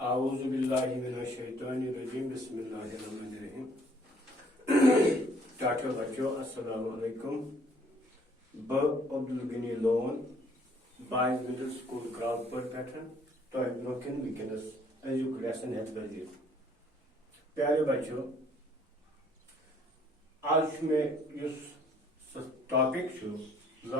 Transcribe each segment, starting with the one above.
आऊज़ु बिल्लाहि मिनश्शैतानिर्रजीम बिस्मिल्लाहिर्रहमानिर्रहीम। टाटो बच्चों अस्सलामु अलैकुम। ब Abdul Ghani Lone boys middle school क्राउडपुर पे तो ब्रोकन वनस अजुक लेसन हेत वजीर। प्यारे बच्चों, आज में topic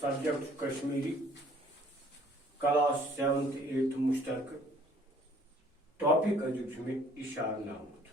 subject Kashmiri class 7th 8th मुश्तरक टॉपिक अजुक में इशार नामुत।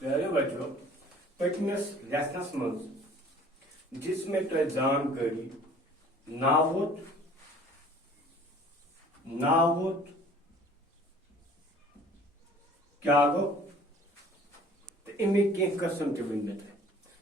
प्यारे बच्चों, पकमिस लेसनस मज जिसमें तो जानकारी नावुत नावुत क्या गो तो इमें कह कस्म ते वन।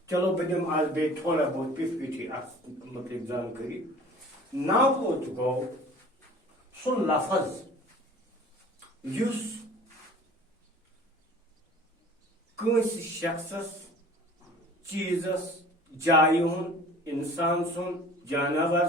चलो बह दिम आज बे थोड़ा बहुत पिछ पिछी मतलब जानकारी। नावुत गो सो लफज युस कंस शख्सस चीजस जाय हुंद इंसान सुन जानवर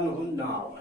हुंद नाव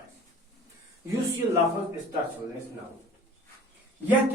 युस यह लफज इस तथ वन नाव यथ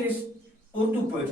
उर्दू पन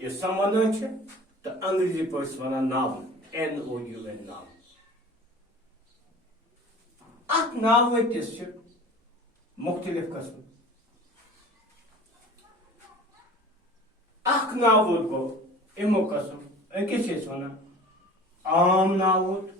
यह वन तो अंग्रेजी पे वन नावन NOUN नाव। अत नावतिस मुख्तलिफ कस्म। अख नावुत गो इमो कस्म अकिस वन आम नावुत,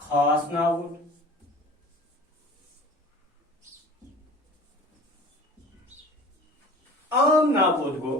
खास नावुत, आम नावुत गो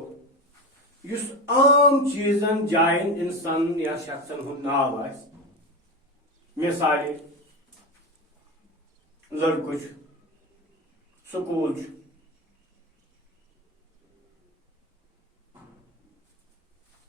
युस आम चीजन जायन इंसान या शख्सन हुंद नाव आस। मिसाल लड़को स्कूल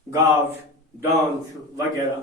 गाव दान वगैरह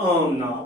आम नाव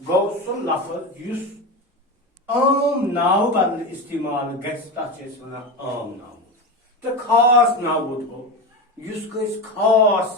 गो सो लफज युस आम नाव बदल इस्तेमाल वन आम नाव। तो खास नावुत गो युस खास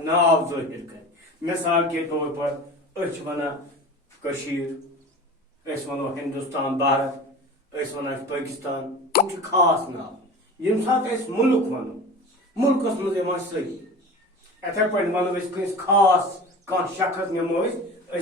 नाव जाहिर कर। मिसाल के तौर पर वन कशीर वनो हिंदुस्तान भारत वन पाकिस्तान खास नाव। यम सात मुल्क वनो मुल्कस मज सही इथे पे वनो खास कह शख्स नमो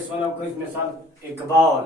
वनो कस मिसाल इकबाल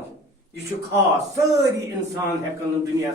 यह खास। सारी इंसान हेकन दुनिया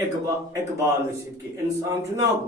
इकबाल इंसान नाव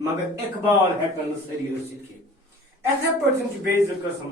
मगर इकबाल हेकन सारी इथे पे बे जो कस्म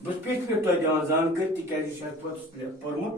बह पे तुम दिवान जानकारी तक पोर्मुत।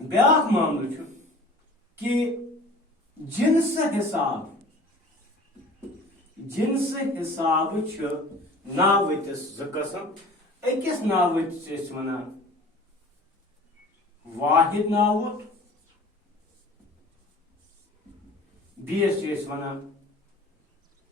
ब्याक मामल कि जिन्स हिसाब नावतिस जो कस्म। अकिस नावतिस वन वाहिद नावुत, बीस वन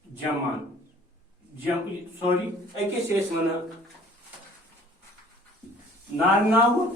जमान सॉरी अकिस वन नार नावुत।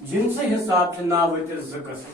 जिनस हिसाब नावतिस जो कस्म।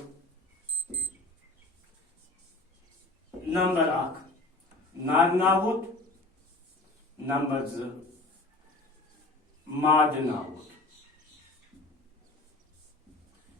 नंबर 1 नार नावुत, नंबर 2 माद नावुत।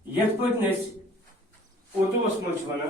यथ पे उर्दूस मज वन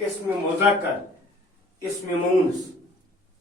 इस्म मुज़क्कर इस्म मूनस,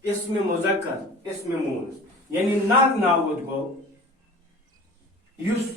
इस्म मुज़क्कर इस्म मूनस। यानी नर नावुत गो युस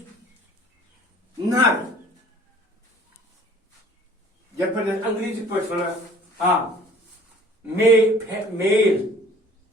नर जब अंग्रेजी पे वन हाँ मेल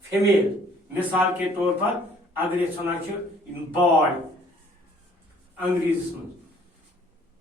फीमेल। मिसाल के तौर पर अगर वन बॉय अंग्रेजी मज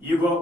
यह गो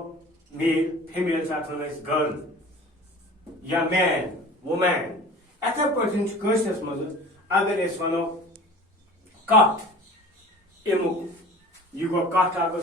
मेल फीमेल वन गर्ल या मैन वुमैन। इथे पे मज अगर वनो कथ अमुक यह गो कथ अगर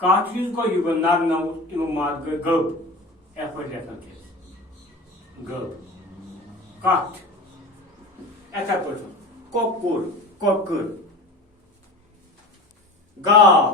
कथ गो यह गो नर नाव अमुक माद गो गब यथ पे लेखन गब कथ। इथे पे कोकुर गाव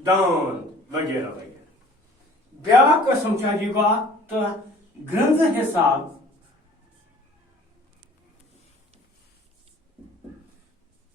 दान वगैरह वगैरह। ब्या कस्म यह तो ग्रंज हिसाब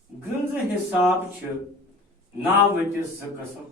ग्रंज हिसाब नावतिस ज कस्म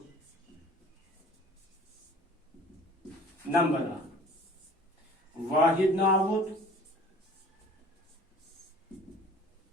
नंबर 1 वाहिद नावुत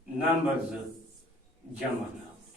नंबर 2 जमा नावुत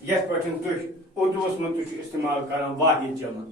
यथ पे तुम उर्दूस में तुम इस्तेमाल कर वाहिद जमा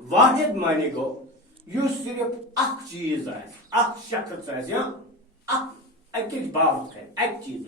वाहिद माने गो यु सिर्फ अख चीज अख शख्स या अकिस बाबत अक चीज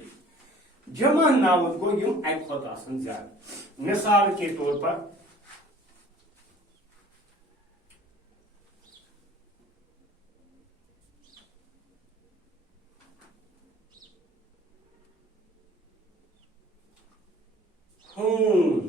जमा नावत गो यम अक खुद ज्यादा मिसाल के तौर पर खून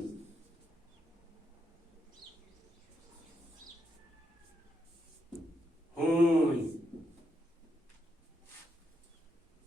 खून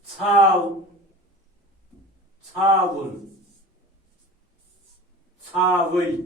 छाव छावुल छावल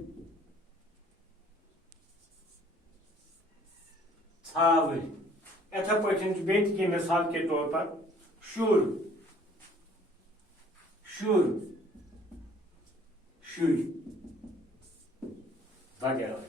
छावल इथे पे की मिसाल के तौर पर शुर शुर शुर वगैरह वगैरह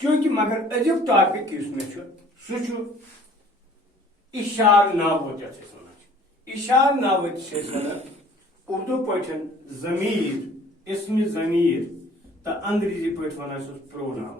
क्योंकि मगर अजीब टॉपिक इसमें सह इशार नावत इशार नावत उर्दू पे जमीर इसम जमीर तो अंग्रेजी पे वन प्रोनाउन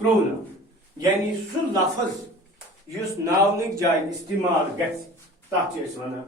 प्रोनाउन यानी सह लफज युस नावनिक जाय इस्तेमाल गस तथ वन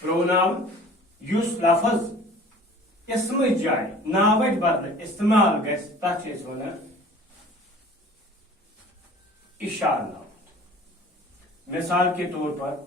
प्रोनाउन युस लफज इसम जाय नावत बदल इस्तेमाल गस तथ वन इशार नावत मिसाल के तौर पर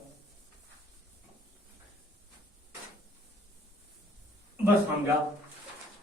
बस हमला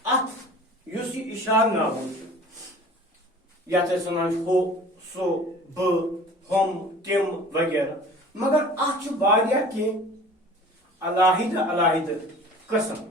अथ युस इशार नावत यथ हो सो ब हम तिम वगैरह मगर अथ कह अलाहिद अलाहिद कसम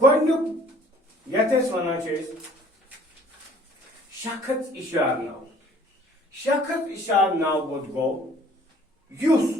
गोनुक यथ वन शख्स इशार नाव शख्स इशार नावत गो युस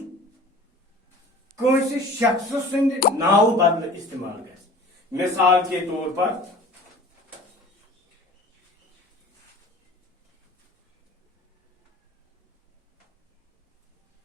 कंस शख्स सुंद नाव बदल इस्तेमाल गस मिसाल के तौर पर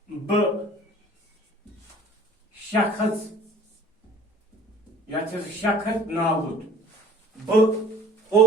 ब शख्स यथ शख्स नावुत ब हो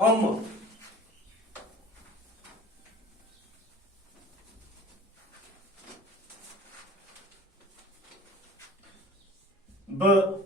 हम ब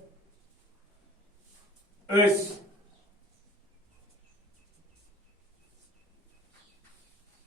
अस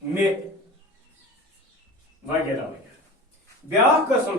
मे वगैरह वगैरह ब्या कसम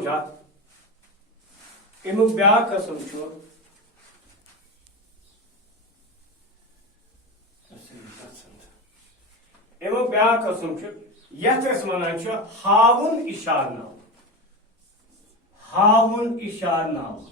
अमुक ब्या कसम अमुक ब्या कसम यथ वन हावन इशार नाव हावन इशार नाव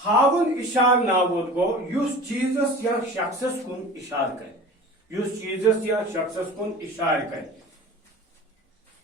हावन इशार नावत गो युस चीजस या शख्सस कुन इशार कर युस चीजस या शख्सस कुन इशार कर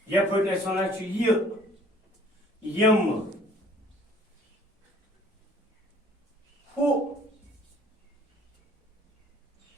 यप वन यम हु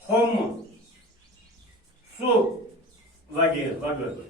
हम सो वगैरह वगैरह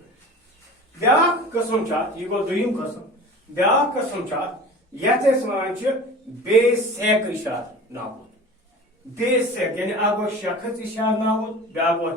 ब्या कस्म यह गो दुयम कस्म ब्या कस्म यथ वन बेसेक इशार नावत बेसेक यानी गो शख्स इशार नावत ब्या गो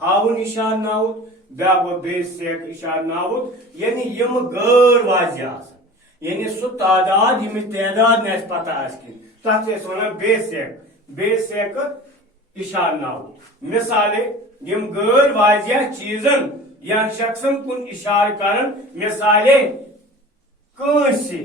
हावन इशार नावत ब्या गो बेसेक इशार नावत यानी यम गैर वाजिह यानी सह तादाद यम तदाद न पता तथ वन बेसेक बेसेक इशार नावत मिसाले यम गैर वाजिह चीजन या शख्सन कुन इशार करन मिसाले कंसे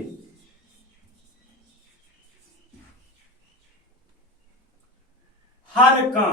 हर कह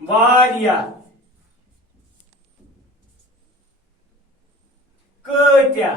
वारिया कत्या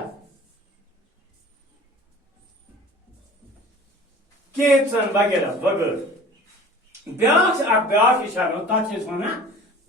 केचन वगैरह वगैरह ब्याख इशार तथ वन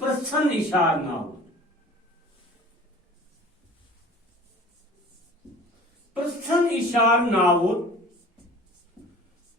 पृछन इशार नाव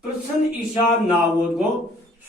पृछन इशार नावुद गो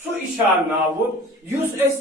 सो इशार नावुद युस एस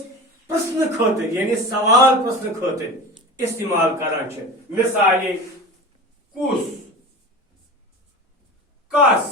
प्रश्न खातिर यानी सवाल प्रश्न खातिर इस्तेमाल करान छे मिसाल कुस कस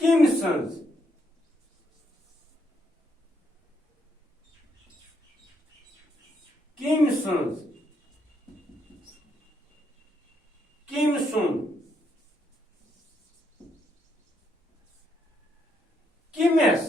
किम सन्स किम सन्स किम सुन किमेस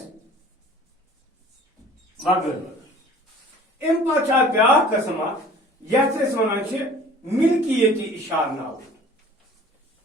वगैरह अम पे ब्या कस्म यथ वन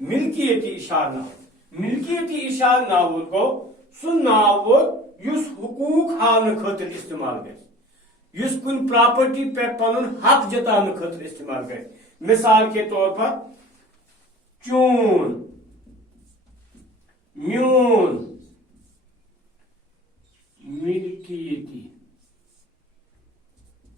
मिल्कियती इशार नाव मिल्कियती इशार नाव गो सह नाव युस हुकूक हावन खातिर इस्तेमाल गए युस कुन प्रॉपर्टी पे पनुन हक जताने खातिर इस्तेमाल गए मिसाल के तौर पर चून म्यून मिल्कियती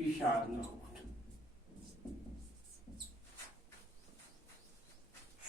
इशार नाव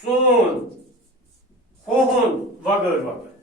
सोन होहन वगैरह वगैरह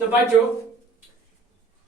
तो बच्चों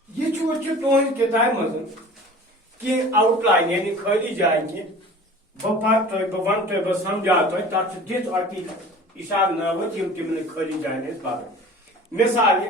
ये तुहद किताब मज कि आउटलाइन यानी खाली जाए कि बह वन तुम बह समझा तुम तथ दित अति इशार नाव तिम खाली जाए पगह मिसाल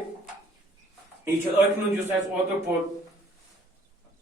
यह अथ मज ओतर पोर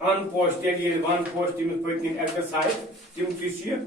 अनपोश तेल वन पोश तमिस पकन एक्सरसाइज तिम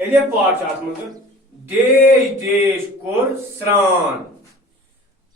एले पार्ट अत मज देश देश कोर स्रान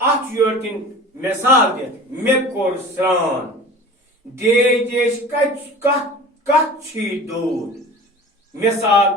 अथ योरकिन मिसाल दित मे कोर स्रान देश देश कत दूध मिसाल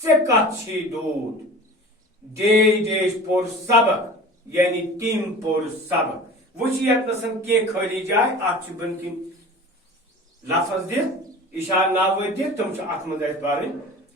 से कत दूध देश देश पोर सबक यानी तिम पोर सबक वुच यसन के खाली जाए अत बन किन लफज दित इशार नाव दित तुम अत मज पार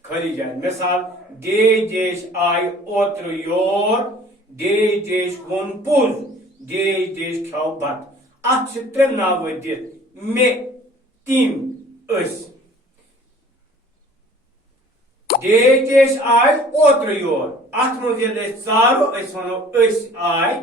खाली जाए मिसाल देश देश आय ओत्र योर देश देश वोन पुज देश देश खाओ बत अत त्रे नाव दित मे तिम अस देश देश आय ओत्र योर अत मज चारो अस वनो अस आय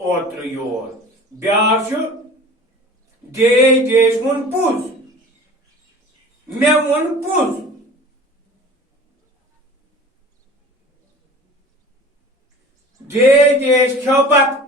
ओत्र योर ब्याह देश देश वोन पुज मे वोन पुज देश देश खेबत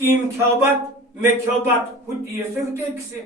तिम खेबत मे खेबत हुसे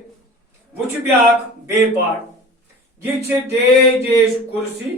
वुच ब्याख बे पार्ट ये देश देश कुर्सी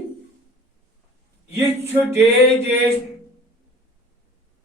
ये देश देश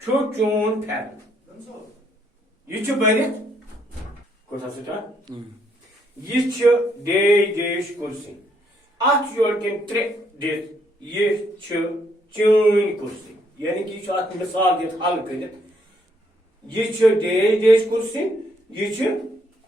चून फैर ये भरित कोथा स्टार्ट ये देश देश कुर्सी अत योरकिन त्रे दित ये चून कुर्सी यानी कि अत मिसाल दित हल कर ये देश देश कुर्सी ये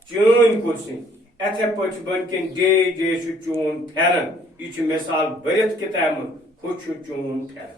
चून कुर्सी अथे पे बन देश देश चून फेरन ये मिसाल भरित किताब हु चून फेरन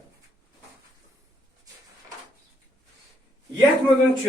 यथ मज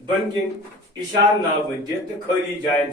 बन इशार नाव दित खाली जायन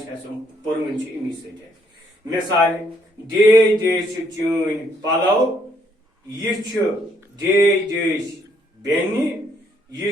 पुरवन अमी सत मिसाल देश देश चून पलव ये देश देश बेनी ये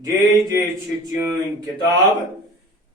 देश देश चून किताब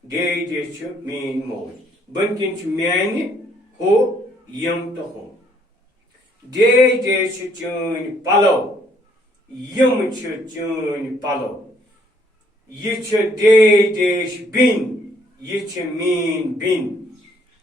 देश देश मेन मौज बन मान हो यम तो हो देश देश चून पलव यम चून पलव ये देश देश बिन ये मीन बिन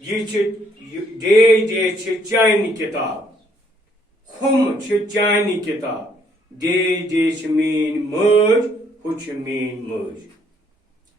ये देश देश चाइन किताब हम चाइन किताब देश देश मीन मज हु मीन मज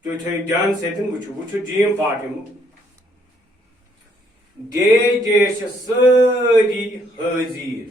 तुम थो ध्यान सत वो ड्रीम पार्ट देश देश सारी हाजिर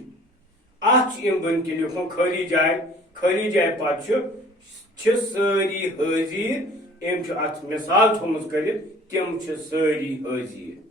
अत बन लिखो खाली जाए पे सारी हाजिर अत मिसाल थोमुत कर तम सारी हाजिर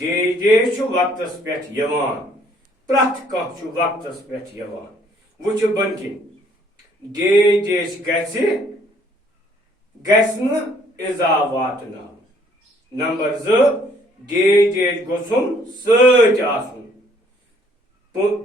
देश देश वक्तस पे प्रथ कह वक्त पे वो बन किन डे जेश इजा वात नंबर 2 डे जेश गोसुन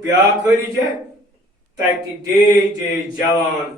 ब्या खरीज तत डे जेश जवान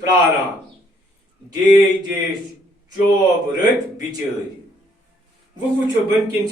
प्रारान डे जेश चोब रट बिचार वो बन किन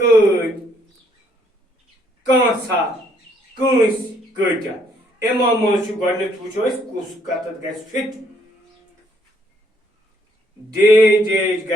कद कांसा कंस कत्या इमो मज वो कुस कत ग फिट डे जेज ग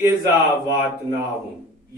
इजा वात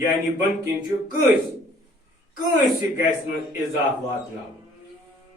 यानी बन किन कंस इजा वात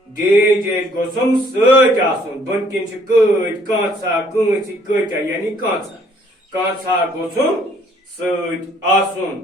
डे जेज गोसुम बन किन कद कांसा कंस कत्या यानी कांसा कांसा गोसुम सुन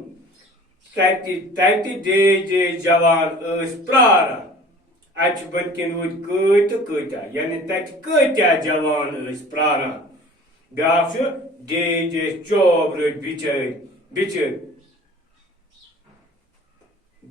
तत डे जे जवान प्रारान अच बन किन रूद कत कत्या यानी तत कत्या जवान प्रारान ब्या डे जे चोब रट बिचार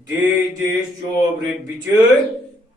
डे जे चोब रट बिचार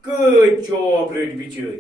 कत चोब रट बिचार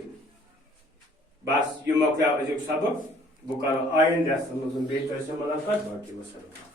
बस यह मकल अजुक सबक बह करो आइंदा मुलाकात बाकी वसलम।